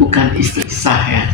bukan istri sah ya.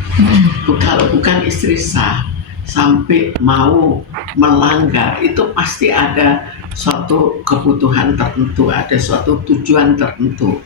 Kalau bukan istri sah sampai mau melanggar itu pasti ada suatu kebutuhan tertentu, ada suatu tujuan tertentu,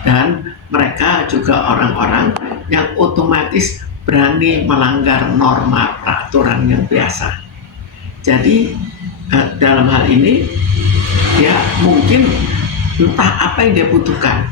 dan mereka juga orang-orang yang otomatis berani melanggar norma peraturan yang biasa. Jadi dalam hal ini dia mungkin entah apa yang dia butuhkan,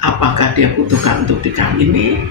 apakah dia butuhkan untuk dikawini,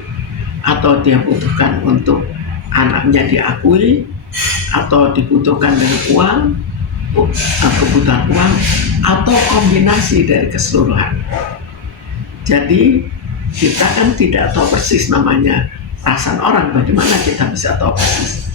atau dia butuhkan untuk anaknya diakui, atau dibutuhkan dengan uang, kebutuhan uang, atau kombinasi dari keseluruhan. Jadi kita kan tidak tahu persis namanya perasaan orang, bagaimana kita bisa tahu persis.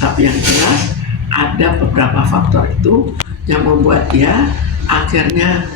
Tapi yang jelas ada beberapa faktor itu yang membuat dia akhirnya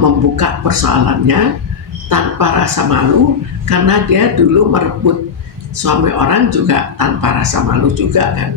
membuka persoalannya tanpa rasa malu, karena dia dulu merebut suami orang juga tanpa rasa malu juga kan.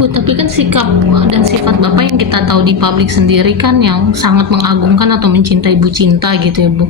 Bu, tapi kan sikap dan sifat Bapak yang kita tahu di publik sendiri kan yang sangat mengagungkan atau mencintai Bu Cinta gitu ya Bu.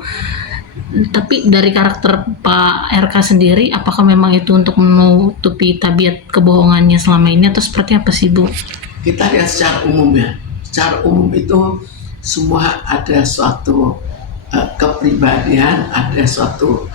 Tapi dari karakter Pak RK sendiri, apakah memang itu untuk menutupi tabiat kebohongannya selama ini atau seperti apa sih Bu? Kita lihat secara umum ya. Secara umum itu semua ada suatu kepribadian, ada suatu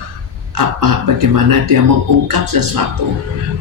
bagaimana dia mengungkap sesuatu.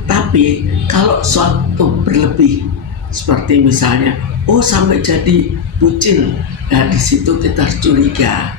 Tapi kalau suatu berlebih, seperti misalnya, sampai jadi bucin, nah di situ kita curiga.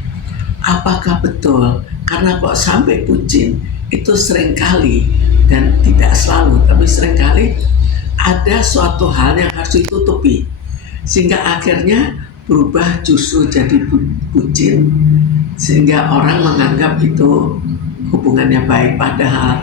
Apakah betul? Karena kok sampai bucin itu seringkali, dan tidak selalu, tapi seringkali ada suatu hal yang harus ditutupi, sehingga akhirnya berubah justru jadi bucin, sehingga orang menganggap itu hubungannya baik, padahal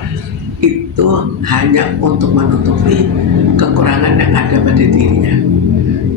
itu hanya untuk menutupi kekurangan yang ada pada dirinya.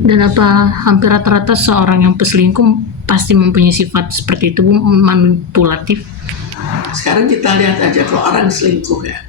Dan apa hampir rata-rata seorang yang peselingkuh pasti mempunyai sifat seperti itu, manipulatif? Sekarang kita lihat aja kalau orang selingkuh ya,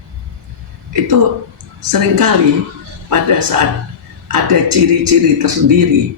itu seringkali pada saat ada ciri-ciri tersendiri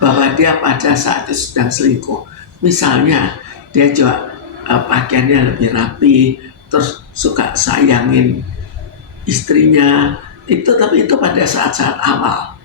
bahwa dia pada saat itu sedang selingkuh. Misalnya dia juga pakaiannya lebih rapi, terus suka sayangin istrinya, tapi itu pada saat-saat awal.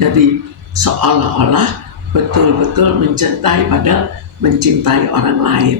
Jadi seolah-olah betul-betul mencintai, padahal mencintai orang lain.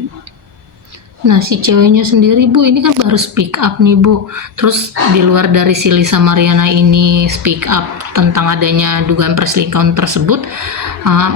Nah, si ceweknya sendiri Bu, ini kan baru speak up nih Bu. Terus di luar dari si Lisa Mariana ini speak up tentang adanya dugaan perselingkuhan tersebut,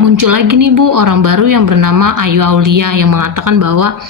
muncul lagi nih Bu orang baru yang bernama Ayu Aulia yang mengatakan bahwa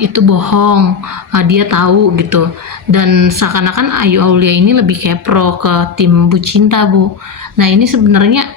itu bohong, dia tahu gitu. Dan seakan-akan Ayu Aulia ini lebih kayak pro ke tim Bu Cinta Bu. Nah, ini sebenarnya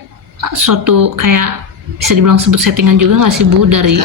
suatu kayak bisa dibilang sebut settingan juga nggak sih Bu dari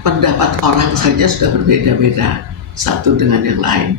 pendapat orang saja sudah berbeda-beda satu dengan yang lain.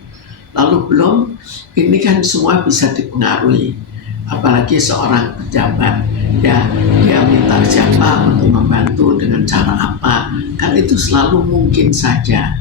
Lalu belum ini kan semua bisa dipengaruhi, apalagi seorang pejabat ya, dia minta siapa untuk membantu dengan cara apa, kan itu selalu mungkin saja.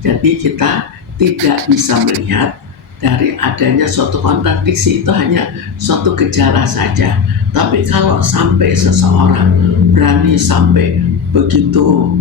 Jadi kita tidak bisa melihat dari adanya suatu kontradiksi, itu hanya suatu gejala saja. Tapi kalau sampai seseorang berani sampai begitu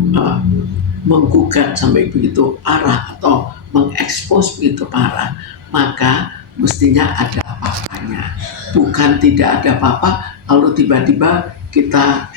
menggugat sampai begitu parah atau mengekspos begitu parah, maka mestinya ada apa-apanya. Bukan tidak ada apa-apa lalu tiba-tiba kita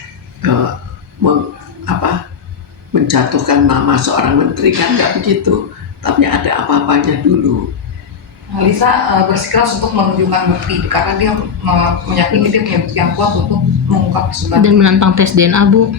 menjatuhkan nama seorang menteri, kan nggak begitu. Tapi ada apa-apanya dulu. Lisa bersikeras untuk menunjukkan bukti karena dia meyakini dia punya bukti yang kuat untuk mengungkap sesuatu dan menantang tes DNA Bu.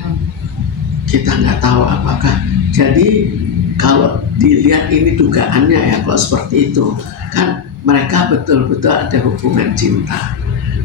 Kita nggak tahu apakah. Jadi kalau dilihat ini dugaannya ya, kalau seperti itu kan mereka betul-betul ada hubungan cinta.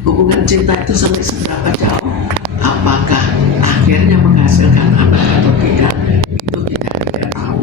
Hubungan cinta itu sampai seberapa jauh? Apakah akhirnya menghasilkan anak atau tidak? Itu kita tidak tahu.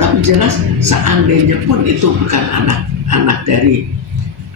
Tapi jelas seandainya pun itu bukan anak dari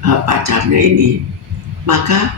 pacarnya ini, maka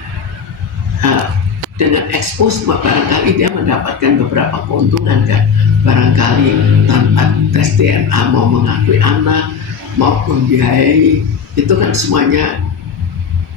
dengan ekspos barangkali dia mendapatkan beberapa keuntungan kan. Barangkali tanpa tes DNA mau mengakui anak, mau membiayai, itu kan semuanya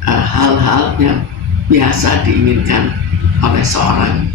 hal-hal yang biasa diinginkan oleh seorang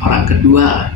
orang kedua.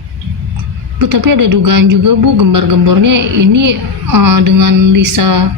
Bu, tapi ada dugaan juga Bu, gembar-gembornya ini dengan Lisa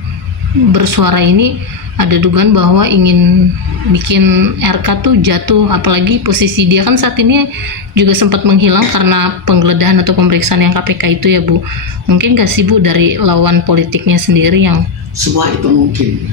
bersuara ini ada dugaan bahwa ingin bikin RK tuh jatuh, apalagi posisi dia kan saat ini juga sempat menghilang karena penggeledahan atau pemeriksaan yang KPK itu ya Bu. Mungkin gak sih Bu dari lawan politiknya sendiri yang Semua itu mungkin.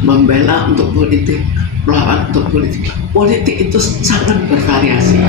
Membela untuk politik, melawan untuk politik. Politik itu sangat bervariasi.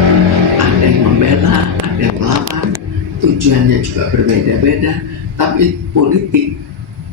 Ada yang membela, ada yang melawan. Tujuannya juga berbeda-beda. Tapi politik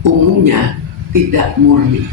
umumnya tidak murni.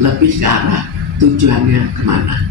Lebih ke arah tujuannya kemana.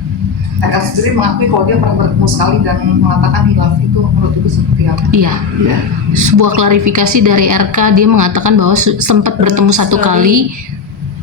RK sendiri mengakui kalau dia pernah bertemu sekali dan mengatakan hilaf itu menurut itu seperti apa? iya, Ya, sebuah klarifikasi dari RK, dia mengatakan bahwa sempat bertemu satu kali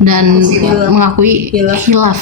dan mengakui hilaf.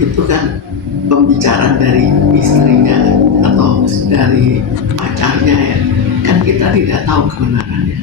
itu kan pembicaraan dari istrinya atau dari pacarnya ya. Kan kita tidak tahu kebenarannya.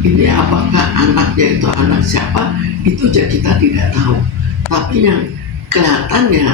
Ini apakah anaknya itu anak siapa, itu juga kita tidak tahu. Tapi yang kelihatannya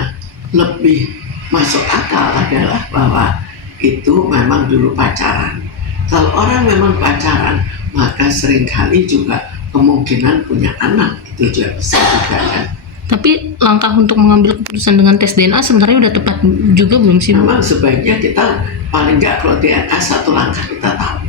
lebih masuk akal adalah bahwa itu memang dulu pacaran. Kalau orang memang pacaran, maka seringkali juga kemungkinan punya anak, itu juga bisa juga kan. Tapi langkah untuk mengambil keputusan dengan tes DNA sebenarnya udah tepat juga belum sih Bu? Memang sebaiknya kita paling nggak kalau DNA satu langkah kita tahu.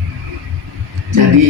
Jadi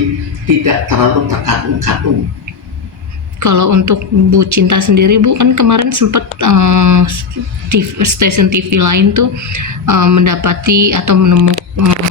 tidak terlalu terkatung-katung. Kalau untuk Bu Cinta sendiri Bu, kan kemarin sempat stasiun TV lain tuh mendapati atau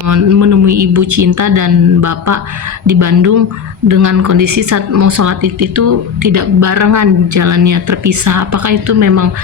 menemui Ibu Cinta dan Bapak di Bandung dengan kondisi saat mau sholat Id itu tidak barengan jalannya, terpisah. Apakah itu memang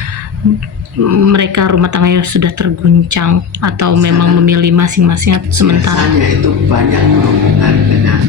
mereka rumah tangganya sudah terguncang atau memang memilih masing-masing atau sementara? Biasanya itu banyak berhubungan dengan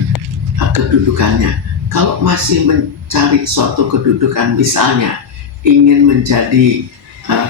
kedudukannya. Kalau masih mencari suatu kedudukan, misalnya ingin menjadi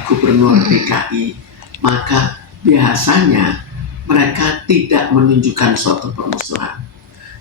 gubernur DKI, maka biasanya mereka tidak menunjukkan suatu permusuhan.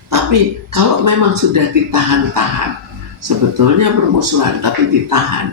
Tapi kalau memang sudah ditahan-tahan, sebetulnya permusuhan tapi ditahan,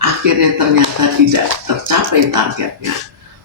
akhirnya ternyata tidak tercapai targetnya,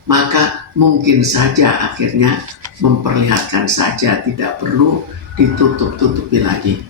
maka mungkin saja akhirnya memperlihatkan saja, tidak perlu ditutup-tutupi lagi.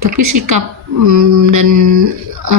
Tapi sikap dan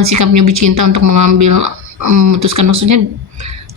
sikapnya Bu Cinta untuk memutuskan, maksudnya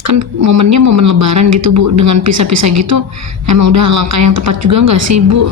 kan momennya momen Lebaran gitu Bu, dengan pisah-pisah gitu, emang udah langkah yang tepat juga nggak sih Bu?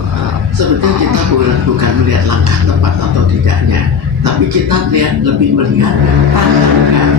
Sebetulnya kita bukan melihat langkah tepat atau tidaknya, tapi kita lebih melihat tangga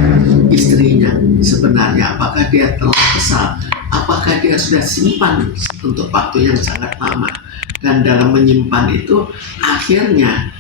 istrinya sebenarnya, apakah dia telah kesal, apakah dia sudah simpan untuk waktu yang sangat lama, dan dalam menyimpan itu akhirnya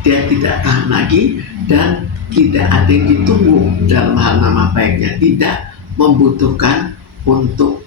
dia tidak tahan lagi dan tidak ada yang ditunggu dalam hal nama baiknya, tidak membutuhkan untuk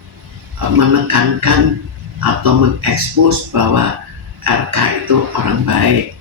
menekankan atau mengekspos bahwa RK itu orang baik.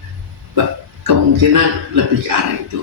Kemungkinan lebih ke arah itu.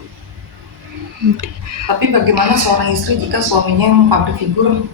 Tapi bagaimana seorang istri jika suaminya yang public figure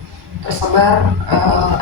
tersebar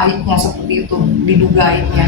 aibnya seperti itu, diduga aibnya?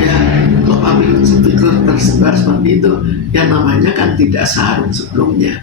Ya, kalau public figure tersebar seperti itu, yang namanya kan tidak seharum sebelumnya.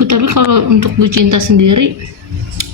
Bu, tapi kalau untuk Bu Cinta sendiri,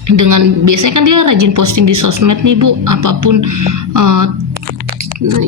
dengan biasanya kan dia rajin posting di sosmed nih Bu, apapun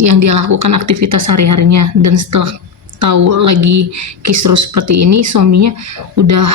yang dia lakukan aktivitas sehari-harinya, dan setelah tahu lagi kisruh seperti ini, suaminya udah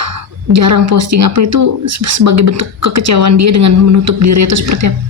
jarang posting, apa itu sebagai bentuk kekecewaan dia dengan menutup diri itu seperti apa?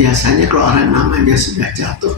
Biasanya kalau orang namanya sudah jatuh,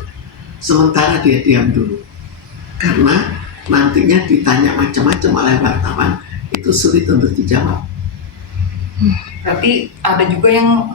sementara dia diam dulu, karena nantinya ditanya macam-macam oleh wartawan, itu sulit untuk dijawab. Berarti ada juga yang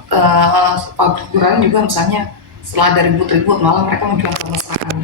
public figure juga misalnya setelah ada ribut-ribut malah mereka menunjukkan kemesraan.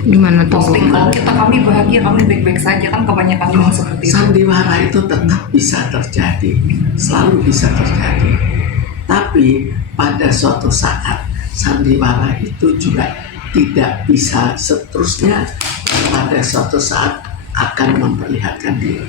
Gimana tuh? Posting kalau kami bahagia, kami baik-baik saja, kan kebanyakan juga seperti itu. Sandiwara itu tetap bisa terjadi, selalu bisa terjadi. Tapi pada suatu saat sandiwara itu juga tidak bisa seterusnya, pada suatu saat akan memperlihatkan diri.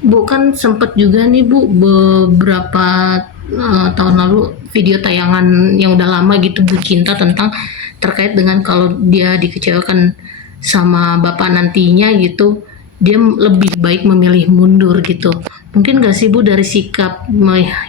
Bu, kan sempat juga nih Bu beberapa tahun lalu video tayangan yang udah lama gitu Bu Cinta tentang terkait dengan kalau dia dikecewakan sama bapak nantinya gitu, dia lebih baik memilih mundur gitu. Mungkin nggak sih Bu dari sikap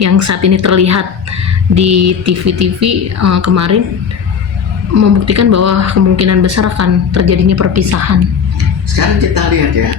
yang saat ini terlihat di TV-TV kemarin membuktikan bahwa kemungkinan besar akan terjadinya perpisahan. Sekarang kita lihat ya,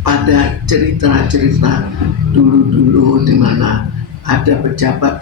pada cerita-cerita dulu-dulu di mana ada pejabat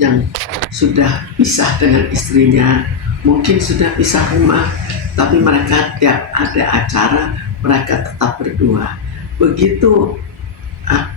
yang sudah pisah dengan istrinya, mungkin sudah pisah rumah, tapi mereka tiap ada acara mereka tetap berdua. Begitu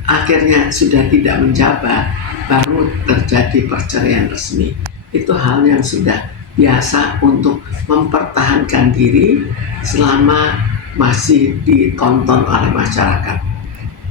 akhirnya sudah tidak menjabat, baru terjadi perceraian resmi. Itu hal yang sudah biasa untuk mempertahankan diri selama masih ditonton oleh masyarakat.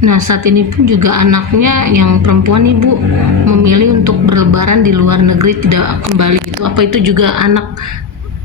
Nah, saat ini pun juga anaknya yang perempuan Ibu memilih untuk berlebaran di luar negeri, tidak kembali gitu. Apa itu juga anak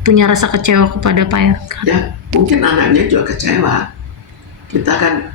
punya rasa kecewa kepada Pak RK? Ya, mungkin anaknya juga kecewa. Kita kan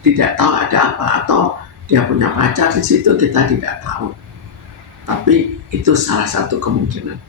tidak tahu ada apa, atau dia punya pacar di situ, kita tidak tahu. Tapi itu salah satu kemungkinan.